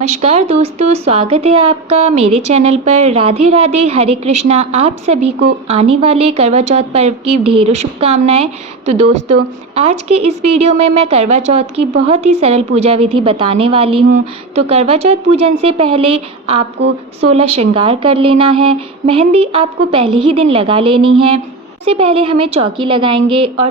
नमस्कार दोस्तों, स्वागत है आपका मेरे चैनल पर। राधे राधे, हरे कृष्णा। आप सभी को आने वाले करवा चौथ पर्व की ढेरों शुभकामनाएं। तो दोस्तों, आज के इस वीडियो में मैं करवा चौथ की बहुत ही सरल पूजा विधि बताने वाली हूं। तो करवा चौथ पूजन से पहले आपको 16 श्रृंगार कर लेना है। मेहंदी आपको पहले ही दिन लगा लेनी है। सबसे पहले हमें चौकी लगाएंगे और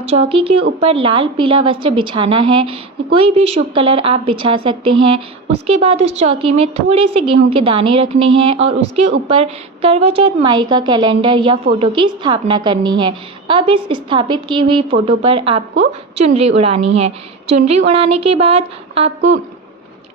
चौकी के ऊपर लाल पीला वस्त्र बिछाना है। कोई भी शुभ कलर आप बिछा सकते हैं। उसके बाद उस चौकी में थोड़े से गेहूं के दाने रखने हैं और उसके ऊपर करवा चौथ माई का कैलेंडर या फ़ोटो की स्थापना करनी है। अब इस स्थापित की हुई फ़ोटो पर आपको चुनरी उड़ानी है। चुनरी उड़ाने के बाद आपको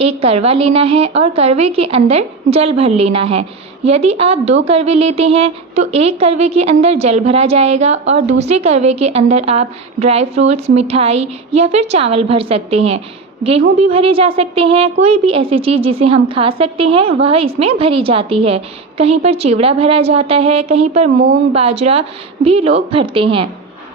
एक करवा लेना है और करवे के अंदर जल भर लेना है। यदि आप 2 करवे लेते हैं तो एक करवे के अंदर जल भरा जाएगा और दूसरे करवे के अंदर आप ड्राई फ्रूट्स, मिठाई या फिर चावल भर सकते हैं। गेहूं भी भरे जा सकते हैं। कोई भी ऐसी चीज़ जिसे हम खा सकते हैं वह इसमें भरी जाती है। कहीं पर चिवड़ा भरा जाता है, कहीं पर मूंग बाजरा भी लोग भरते हैं।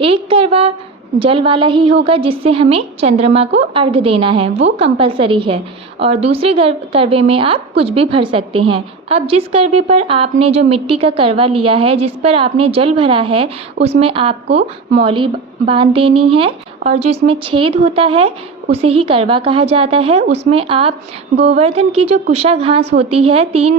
एक करवा जल वाला ही होगा जिससे हमें चंद्रमा को अर्घ देना है, वो कंपलसरी है। और दूसरे करवे में आप कुछ भी भर सकते हैं। अब जिस करवे पर आपने जो मिट्टी का करवा लिया है, जिस पर आपने जल भरा है, उसमें आपको मौली बांध देनी है और जो इसमें छेद होता है उसे ही करवा कहा जाता है। उसमें आप गोवर्धन की जो कुशा घास होती है 3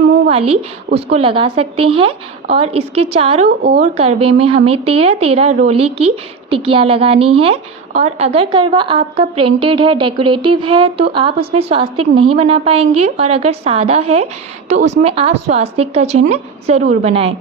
मुंह वाली, उसको लगा सकते हैं और इसके चारों ओर करवे में हमें 13-13 रोली की टिकियाँ लगानी है। और अगर करवा आपका प्रिंटेड है, डेकोरेटिव है, तो आप उसमें स्वास्तिक नहीं बना पाएंगे और अगर सादा है तो उसमें आप स्वास्तिक का चिन्ह ज़रूर बनाएं।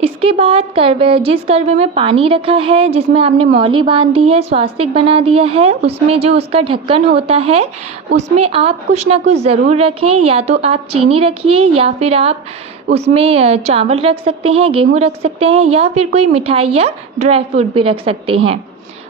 इसके बाद जिस करवे में पानी रखा है, जिसमें आपने मौली बांध दी है, स्वास्तिक बना दिया है, उसमें जो उसका ढक्कन होता है उसमें आप कुछ ना कुछ ज़रूर रखें। या तो आप चीनी रखिए या फिर आप उसमें चावल रख सकते हैं, गेहूँ रख सकते हैं या फिर कोई मिठाई या ड्राई फ्रूट भी रख सकते हैं।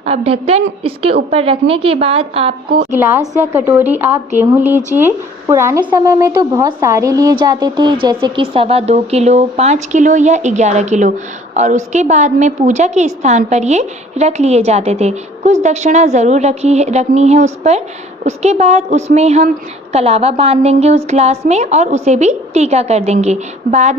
अब ढक्कन इसके ऊपर रखने के बाद आपको गिलास या कटोरी आप गेहूँ लीजिए। पुराने समय में तो बहुत सारे लिए जाते थे, जैसे कि 2.25 किलो, 5 किलो या 11 किलो, और उसके बाद में पूजा के स्थान पर ये रख लिए जाते थे। कुछ दक्षिणा ज़रूर रखनी है उस पर। उसके बाद उसमें हम कलावा बांध देंगे उस ग्लास में और उसे भी टीका कर देंगे। बाद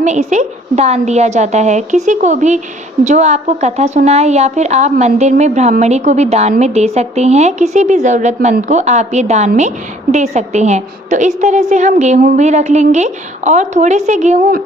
में इसे दान दिया जाता है। किसी को भी जो आपको कथा सुनाए या फिर आप मंदिर में ब्राह्मणी को भी दान में दे सकते हैं। किसी भी ज़रूरतमंद को आप ये दान में दे सकते हैं। तो इस तरह से हम गेहूँ भी रख लेंगे और थोड़े से गेहूँ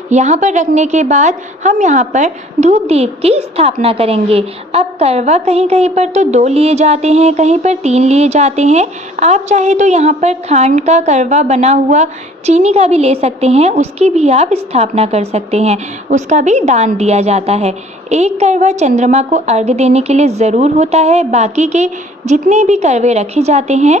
यहाँ पर रखने के बाद हम यहाँ पर धूप दीप की स्थापना करेंगे। अब करवा कहीं कहीं पर तो 2 लिए जाते हैं, कहीं पर 3 लिए जाते हैं। आप चाहे तो यहाँ पर खांड का करवा बना हुआ चीनी का भी ले सकते हैं, उसकी भी आप स्थापना कर सकते हैं, उसका भी दान दिया जाता है। एक करवा चंद्रमा को अर्घ देने के लिए ज़रूर होता है। बाकी के जितने भी करवे रखे जाते हैं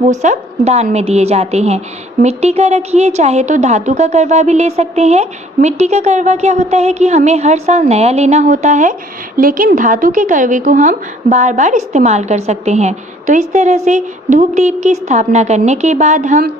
वो सब दान में दिए जाते हैं। मिट्टी का रखिए, चाहे तो धातु का करवा भी ले सकते हैं। मिट्टी का करवा क्या होता है कि हमें हर साल नया लेना होता है, लेकिन धातु के करवे को हम बार बार इस्तेमाल कर सकते हैं। तो इस तरह से धूप दीप की स्थापना करने के बाद हम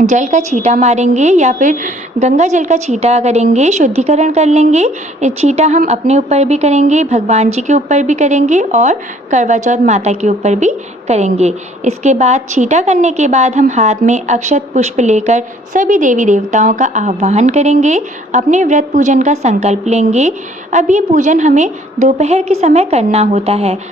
जल का छींटा मारेंगे या फिर गंगा जल का छींटा करेंगे, शुद्धिकरण कर लेंगे। ये छींटा हम अपने ऊपर भी करेंगे, भगवान जी के ऊपर भी करेंगे और करवा चौथ माता के ऊपर भी करेंगे। इसके बाद छींटा करने के बाद हम हाथ में अक्षत पुष्प लेकर सभी देवी देवताओं का आह्वान करेंगे, अपने व्रत पूजन का संकल्प लेंगे। अब ये पूजन हमें दोपहर के समय करना होता है।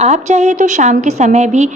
आप चाहे तो शाम के समय भी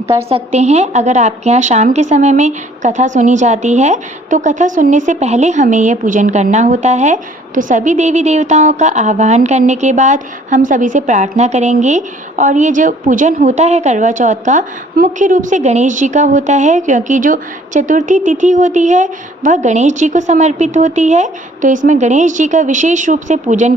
कर सकते हैं। अगर आपके यहाँ शाम के समय में कथा सुनी जाती है तो कथा सुनने से पहले हमें यह पूजन करना होता है। तो सभी देवी देवताओं का आह्वान करने के बाद हम सभी से प्रार्थना करेंगे। और ये जो पूजन होता है करवा चौथ का, मुख्य रूप से गणेश जी का होता है, क्योंकि जो चतुर्थी तिथि होती है वह गणेश जी को समर्पित होती है। तो इसमें गणेश जी का विशेष रूप से पूजन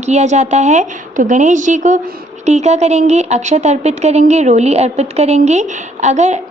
किया जाता है। तो गणेश जी को टीका करेंगे, अक्षत अर्पित करेंगे, रोली अर्पित करेंगे। अगर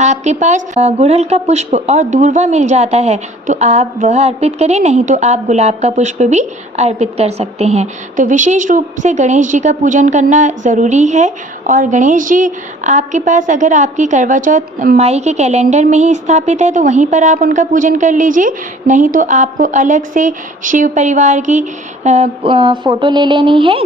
आपके पास गुड़हल का पुष्प और दूर्वा मिल जाता है तो आप वह अर्पित करें, नहीं तो आप गुलाब का पुष्प भी अर्पित कर सकते हैं। तो विशेष रूप से गणेश जी का पूजन करना ज़रूरी है। और गणेश जी आपके पास अगर आपकी करवा चौथ माई के कैलेंडर में ही स्थापित है तो वहीं पर आप उनका पूजन कर लीजिए, नहीं तो आपको अलग से शिव परिवार की फ़ोटो ले लेनी है,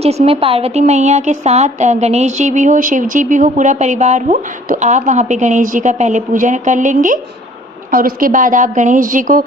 जिसमें पार्वती मैया के साथ गणेश जी भी हो, शिव जी भी हो, पूरा परिवार हो। तो आप वहाँ पे गणेश जी का पहले पूजन कर लेंगे। और उसके बाद आप गणेश जी को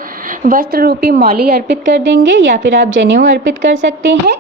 वस्त्र रूपी मौली अर्पित कर देंगे या फिर आप जनेऊ अर्पित कर सकते हैं।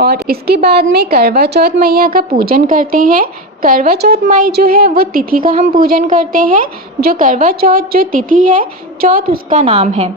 और इसके बाद में करवा चौथ मैया का पूजन करते हैं। करवा चौथ माई जो है वो तिथि का हम पूजन करते हैं। जो करवा चौथ जो तिथि है, चौथ उसका नाम है।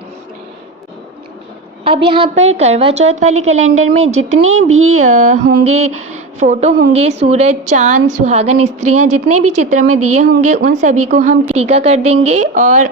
अब यहाँ पर करवा चौथ वाले कैलेंडर में जितने भी होंगे फ़ोटो होंगे, सूरज, चाँद, सुहागन स्त्रियाँ, जितने भी चित्र में दिए होंगे उन सभी को हम टीका कर देंगे। और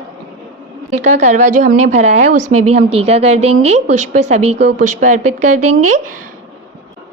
का करवा जो हमने भरा है उसमें भी हम टीका कर देंगे। पुष्प, सभी को पुष्प अर्पित कर देंगे।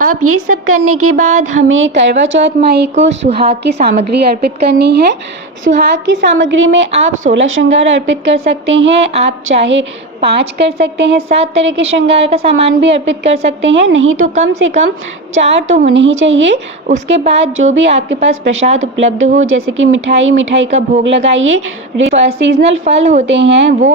अब ये सब करने के बाद हमें करवा चौथ माई को सुहाग की सामग्री अर्पित करनी है। सुहाग की सामग्री में आप 16 श्रृंगार अर्पित कर सकते हैं। आप चाहे 5 कर सकते हैं, 7 तरह के श्रृंगार का सामान भी अर्पित कर सकते हैं, नहीं तो कम से कम 4 तो होने ही चाहिए। उसके बाद जो भी आपके पास प्रसाद उपलब्ध हो, जैसे कि मिठाई का भोग लगाइए। सीजनल फल होते हैं वो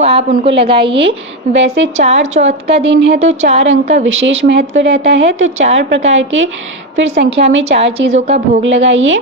आप उनको लगाइए। वैसे 4 चौथ का दिन है तो 4 अंक का विशेष महत्व रहता है, तो 4 प्रकार के फिर संख्या में 4 चीज़ों का भोग लगाइए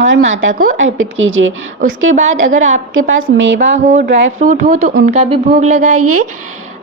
और माता को अर्पित कीजिए। उसके बाद अगर आपके पास मेवा हो, ड्राई फ्रूट हो तो उनका भी भोग लगाइए।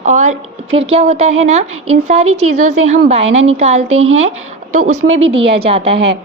और फिर क्या होता है ना, इन सारी चीज़ों से हम बायना निकालते हैं तो उसमें भी दिया जाता है।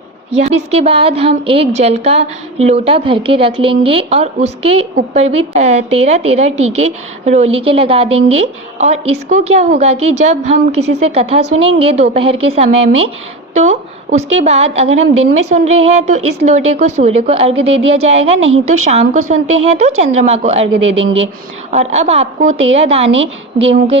यहाँ इसके बाद हम एक जल का लोटा भर के रख लेंगे और उसके ऊपर भी 13 टीके रोली के लगा देंगे। और इसको क्या होगा कि जब हम किसी से कथा सुनेंगे दोपहर के समय में, तो उसके बाद अगर हम दिन में सुन रहे हैं तो इस लोटे को सूर्य को अर्घ्य दे दिया जाएगा, नहीं तो शाम को सुनते हैं तो चंद्रमा को अर्घ्य दे देंगे। और अब आपको 13 दाने गेहूं के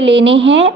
लेने हैं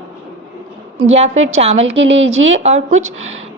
या फिर चावल के लीजिए और कुछ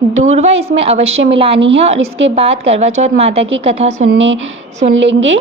दूर्वा इसमें अवश्य मिलानी है। और इसके बाद करवा चौथ माता की कथा सुन लेंगे।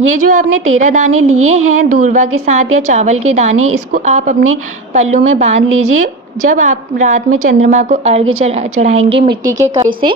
ये जो आपने 13 दाने लिए हैं दूर्वा के साथ या चावल के दाने, इसको आप अपने पल्लू में बांध लीजिए। जब आप रात में चंद्रमा को अर्घ्य चढ़ाएंगे मिट्टी के कड़े से,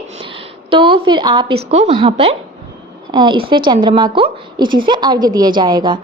तो फिर आप इसको वहाँ पर इससे चंद्रमा को इसी से अर्घ्य दिया जाएगा।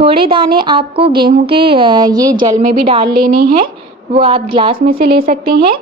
थोड़े दाने आपको गेहूं के ये जल में भी डाल लेने हैं, वो आप ग्लास में से ले सकते हैं।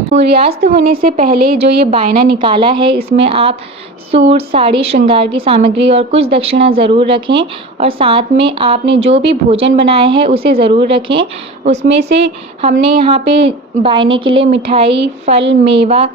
सूर्यास्त होने से पहले जो ये बायना निकाला है इसमें आप सूट, साड़ी, श्रृंगार की सामग्री और कुछ दक्षिणा ज़रूर रखें। और साथ में आपने जो भी भोजन बनाया है उसे ज़रूर रखें। उसमें से हमने यहाँ पे बायने के लिए मिठाई, फल, मेवा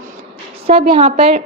सब यहाँ पर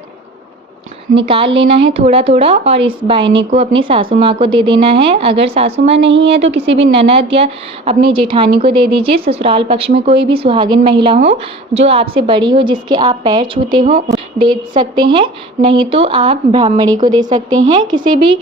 निकाल लेना है थोड़ा थोड़ा और इस बायने को अपनी सासू माँ को दे देना है। अगर सासू माँ नहीं है तो किसी भी ननद या अपनी जेठानी को दे दीजिए। ससुराल पक्ष में कोई भी सुहागिन महिला हो जो आपसे बड़ी हो, जिसके आप पैर छूते हो, दे सकते हैं, नहीं तो आप ब्राह्मणी को दे सकते हैं। किसी भी,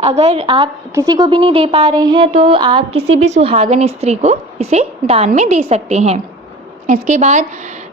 अगर आप किसी को भी नहीं दे पा रहे हैं तो आप किसी भी सुहागन स्त्री को इसे दान में दे सकते हैं। इसके बाद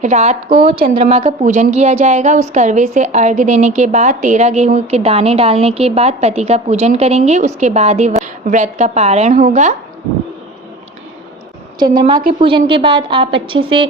रात को चंद्रमा का पूजन किया जाएगा। उस करवे से अर्घ्य देने के बाद 13 गेहूं के दाने डालने के बाद पति का पूजन करेंगे। उसके बाद ही व्रत का पारण होगा। चंद्रमा के पूजन के बाद आप अच्छे से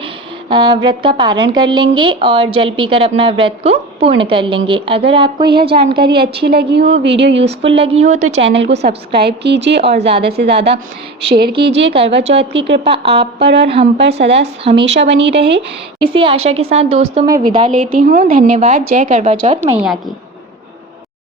व्रत का पारण कर लेंगे और जल पीकर अपना व्रत को पूर्ण कर लेंगे। अगर आपको यह जानकारी अच्छी लगी हो, वीडियो यूज़फुल लगी हो, तो चैनल को सब्सक्राइब कीजिए और ज़्यादा से ज़्यादा शेयर कीजिए। करवा चौथ की कृपा आप पर और हम पर सदा हमेशा बनी रहे। इसी आशा के साथ दोस्तों मैं विदा लेती हूँ। धन्यवाद। जय करवा चौथ मैया की।